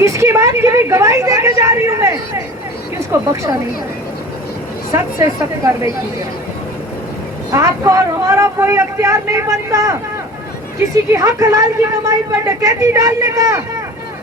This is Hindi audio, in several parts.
इसकी बात की भी गवाही देके जा रही हूं मैं कि उसको बख्शा नहीं, सख्त से सख्त कार्रवाई की जाए। आपको और हमारा कोई अख्तियार नहीं बनता किसी की हक हलाल की कमाई पर डकैती डालने का,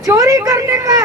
चोरी करने का,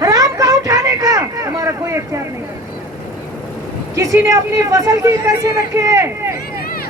हराम का उठाने का। हमारा कोई अख्तियार नहीं बनता। किसी ने अपनी फसल के पैसे रखे हैं,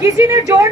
किसी ने जोड़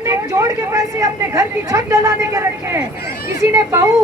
के पैसे अपने घर की छत ढलाने के रखे हैं, किसी ने बहू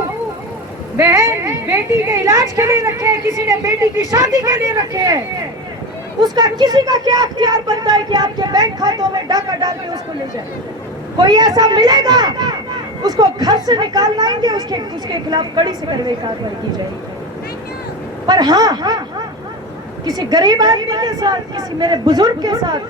बहन बेटी के इलाज के लिए रखे हैं, किसी ने बेटी की शादी के लिए रखे हैं। उसका किसी का क्या अख्तियार बनता है कि आपके बैंक खातों में डाका डाल के उसको ले जाए? कोई ऐसा मिलेगा उसको घर से निकाल लाएंगे, उसके खिलाफ कड़ी से कार्रवाई की जाएगी। पर हाँ, किसी गरीब आदमी के साथ, किसी मेरे बुजुर्ग के साथ,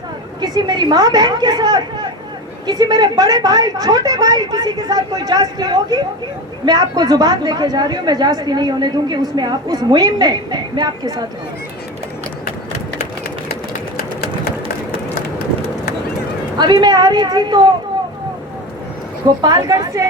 किसी मेरी माँ बहन के साथ, किसी मेरे बड़े भाई छोटे भाई, किसी के साथ कोई जास्ती होगी, मैं आपको जुबान देके जा रही हूँ, मैं जास्ती नहीं होने दूंगी। उसमें आप उस मुहिम में मैं आपके साथ रहूंगी। अभी मैं आ रही थी तो गोपालगढ़ से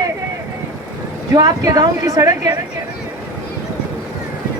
जो आपके गांव की सड़क है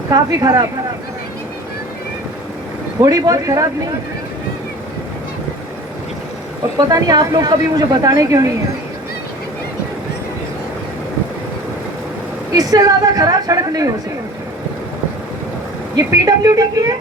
काफी खराब, थोड़ी बहुत खराब नहीं, और पता नहीं आप लोग कभी मुझे बताने क्यों नहीं है। इससे ज्यादा खराब सड़क नहीं हो सकती। ये पीडब्ल्यूडी की है।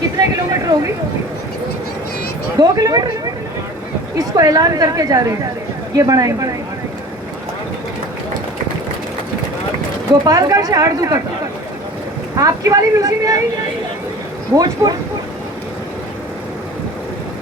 कितने किलोमीटर होगी? 2 किलोमीटर। इसको ऐलान करके जा रहे हैं, ये बनाएंगे गोपालगढ़ से हार्दू तक। आपकी वाली भी उसी में आई, भोजपुर।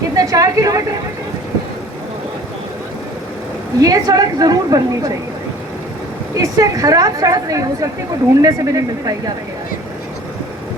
कितने? 4 किलोमीटर। ये सड़क जरूर बननी चाहिए। इससे खराब सड़क नहीं हो सकती, वो ढूंढने से भी नहीं मिल पाएगी आपके।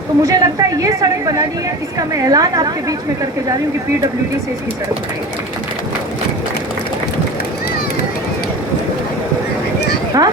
तो मुझे लगता है ये सड़क बनानी है, इसका मैं ऐलान आपके बीच में करके जा रही हूँ कि पीडब्ल्यूडी से इसकी सड़क बनाएगी। हाँ,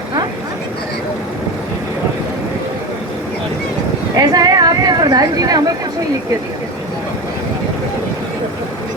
ऐसा है, आपके प्रधान जी ने हमें कुछ नहीं लिख के दिया।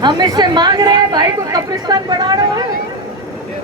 हम इससे मांग रहे हैं भाई, को कब्रिस्तान बनाना है,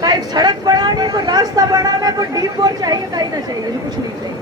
कोई सड़क बनानी, कोई रास्ता बनाना, कोई डीप बोर चाहिए, कहीं ना चाहिए, कुछ नहीं चाहिए,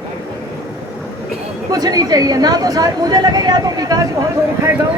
कुछ नहीं चाहिए ना। तो साथ मुझे लगे या तो विकास बहुत हो रखा है गाँव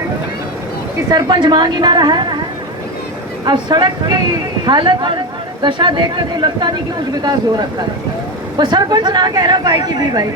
कि सरपंच मांग ही ना रहा है। अब सड़क की हालत और दशा देख के तो लगता नहीं कि कुछ विकास हो रखा है। वो सरपंच ना कह रहा भाई की भी भाई,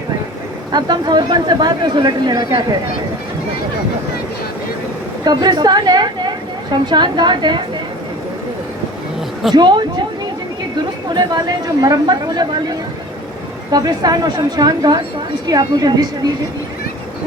अब तुम सरपंच से बात में सुलट लेना क्या कह रहा है। कब्रिस्तान है, शमशान घाट है, जो जिनकी दुरुस्त होने वाले हैं, जो मरम्मत होने वाली है, कब्रिस्तान और शमशान घाट, उसकी आप मुझे लिस्ट दीजिए।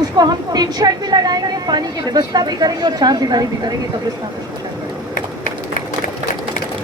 उसको हम टीन शेड भी लगाएंगे, पानी की व्यवस्था भी करेंगे और चारदीवारी भी करेंगे कब्रिस्तान।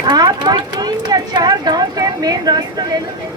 आप कोई 3 या 4 गांव के मेन रास्ते ले लें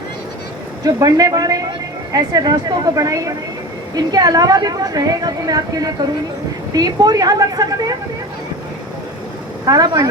जो बढ़ने वाले ऐसे रास्तों को बनाइए। इनके अलावा भी कुछ रहेगा तो मैं आपके लिए करूंगी। टीप बोर यहाँ लग सकते हैं, खारा पानी,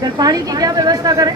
फिर पानी की क्या व्यवस्था करें?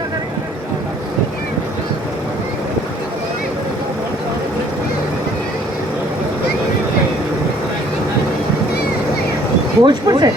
भोजपुर से?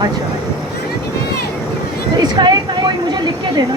अच्छा, तो इसका एक कोई मुझे लिख के देना,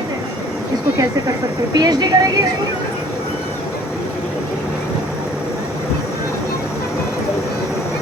इसको कैसे कर सकते हैं? पीएचडी करेगी इसको?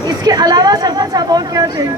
इसके अलावा सरपंच साहब और क्या चाहिए?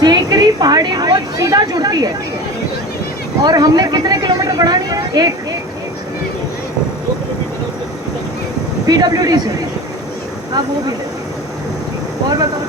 सीकरी पहाड़ी रोड सीधा जुड़ती है, और हमने कितने किलोमीटर बढ़ानी है? 1 पीडब्ल्यूडी से। आप वो भी और बताओ।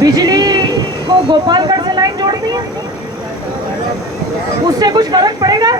बिजली को गोपालगढ़ से लाइन जोड़नी है, उससे कुछ फर्क पड़ेगा,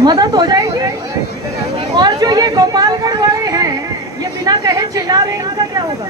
मदद हो जाएगी। और जो ये गोपालगढ़ वाले हैं, ये बिना कहे चिल्ला रहे हैं, इनका क्या होगा?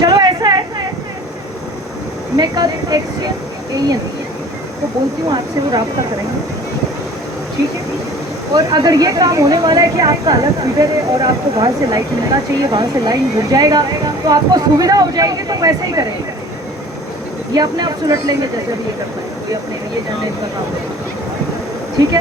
चलो ऐसा है, मैं कल एक्सएन को बोलती हूँ, आपसे वो राब्ता करेंगे, ठीक है? और अगर ये काम होने वाला है कि आपका अलग फीडर है और आपको वहाँ से लाइट मिलना चाहिए, वहाँ से लाइन जुड़ जाएगा तो आपको सुविधा हो जाएगी, तो वैसे ही करेंगे। ये अपने आप सुलट लेंगे जैसे भी ये करना है, ये अपने लिए जाने का काम है, ठीक ठीक है,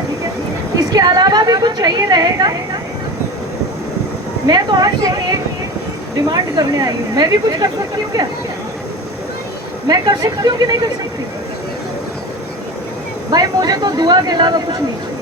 इसके अलावा भी कुछ चाहिए रहेगा। मैं तो आज से एक डिमांड करने आई हूँ। मैं भी कुछ कर सकती हूँ क्या? मैं कर सकती हूँ कि नहीं कर सकती? भाई मुझे तो दुआ के अलावा कुछ नहीं चाहिए।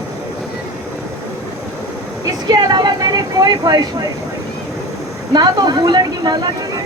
इसके अलावा मैंने कोई ख्वाहिश नहीं, ना तो फूलन की माला की है,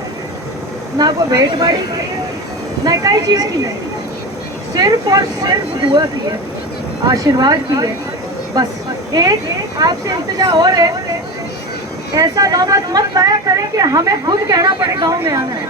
ना कोई भेंट बाड़ी की है, ना कई चीज की नहीं, सिर्फ और सिर्फ दुआ की है, आशीर्वाद की है। बस एक आपसे इल्तिजा और है, ऐसा नौबत मत लाया करें कि हमें खुद कहना पड़े गांव में आना है।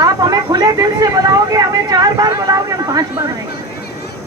आप हमें खुले दिल से बुलाओगे, हमें 4 बार बुलाओगे, हम 5 बार आएंगे।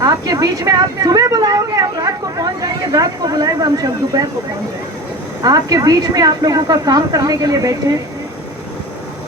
आपके बीच में आप सुबह बुलाओगे, हम रात को पहुंच जाएंगे, रात को बुलाएंगे, हम शब दोपहर को पहुंच जाएंगे। आपके बीच में आप लोगों का काम करने के लिए बैठे हैं।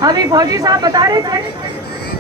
अभी फौजी साहब बता रहे थे,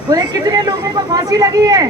बोले कितने लोगों को फांसी लगी है,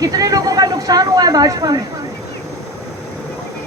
कितने लोगों का नुकसान हुआ है भाजपा में।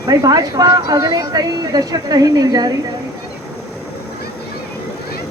भाई भाजपा अगले कई दशक कहीं नहीं जा रही,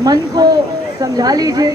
मन को समझा लीजिए,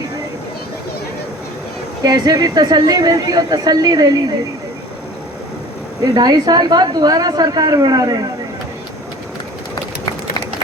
कैसे भी तसल्ली मिलती हो तसल्ली दे लीजिए। ये 2.5 साल बाद दोबारा सरकार बना रहे हैं।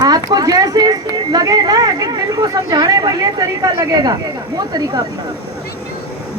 आपको जैसे लगे ना कि दिल को समझाने में ये तरीका लगेगा, वो तरीका अपना,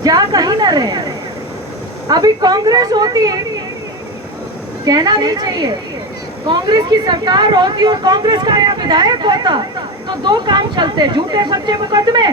जा कहीं ना रहे। अभी कांग्रेस होती है, कहना नहीं चाहिए, कांग्रेस की सरकार होती और कांग्रेस का यहाँ विधायक होता तो 2 काम चलते, झूठे सच्चे मुकदमे,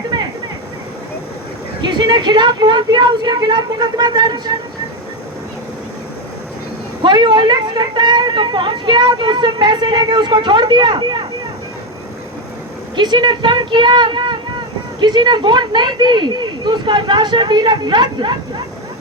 किसी ने खिलाफ बोल दिया उसके खिलाफ मुकदमा दर्ज, कोई ओलेक्स करता है तो पहुंच गया तो उससे पैसे लेके उसको छोड़ दिया, किसी ने तंग किया, किसी ने वोट नहीं दी तो उसका राशन डीलर रद्द,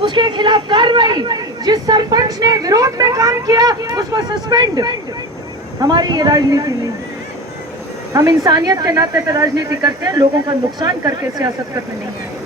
उसके खिलाफ कार्रवाई, जिस सरपंच ने विरोध में काम किया उसको सस्पेंड। हमारी ये राजनीति नहीं, हम इंसानियत के नाते पे राजनीति करते हैं, लोगों का नुकसान करके सियासत करने नहीं है।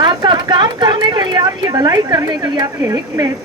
आपका काम करने के लिए, आपकी भलाई करने के लिए, आपके हित में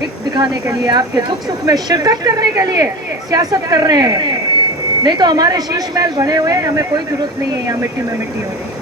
हित दिखाने के लिए, आपके दुख सुख में शिरकत करने के लिए सियासत कर रहे हैं। नहीं तो हमारे शीश महल बने हुए हैं, हमें कोई जरूरत नहीं है यहाँ मिट्टी में मिट्टी होने।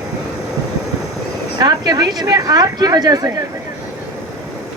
आपके बीच में आपकी वजह से,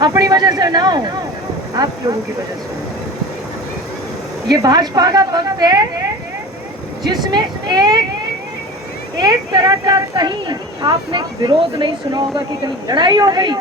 अपनी वजह से ना हो, आप लोगों की वजह से। ये भाजपा का वक्त है जिसमें एक तरह का कहीं आपने विरोध नहीं सुना होगा कि कहीं लड़ाई हो गई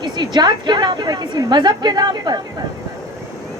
किसी जात के नाम पर, किसी मजहब के नाम पर।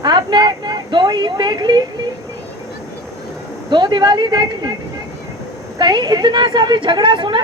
आपने 2 ईद देख ली, 2 दिवाली देख ली, कहीं इतना सा भी झगड़ा सुना,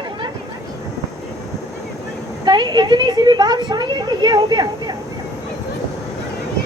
कहीं इतनी सी भी बात सुनी है कि ये हो गया।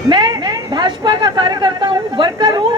मैं भाजपा का कार्यकर्ता हूँ, वर्कर हूँ।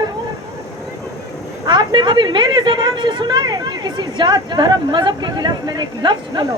आपने कभी मेरे जबान से सुना है कि किसी जात धर्म मजहब के खिलाफ मैंने एक लफ्ज बोला?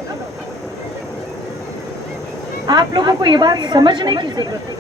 आप लोगों को ये बात समझने की जरूरत है।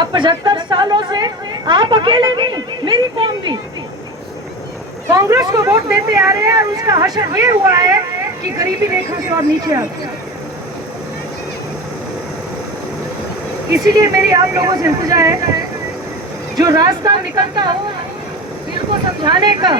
आप 75 सालों से, आप अकेले नहीं, मेरी कौम भी कांग्रेस को वोट देते आ रहे हैं और उसका हशर ये हुआ है कि गरीबी रेखा से और नीचे आ गया। इसीलिए मेरी आप लोगों से इल्तिजा है, जो रास्ता निकलता हो दिल को समझाने का,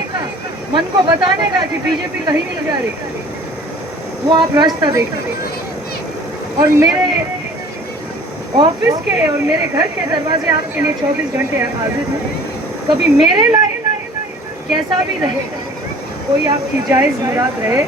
मन को बताने का कि बीजेपी कहीं नहीं जा रही, वो आप रास्ता देखें। और मेरे ऑफिस के और मेरे घर के दरवाजे आपके लिए 24 घंटे हाजिर हैं। कभी मेरे लायक कैसा भी रहे, कोई आपकी जायज मुराद रहे,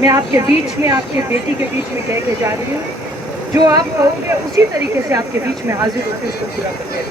मैं आपके बीच में, आपके बेटी के बीच में कह के जा रही हूँ, जो आप कहोगे उसी तरीके से आपके बीच में हाजिर होकर उसको पूरा करते हैं।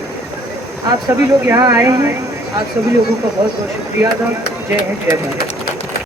आप सभी लोग यहाँ आए हैं, आप सभी लोगों का बहुत बहुत शुक्रिया था। जय हिंद, जय भारत।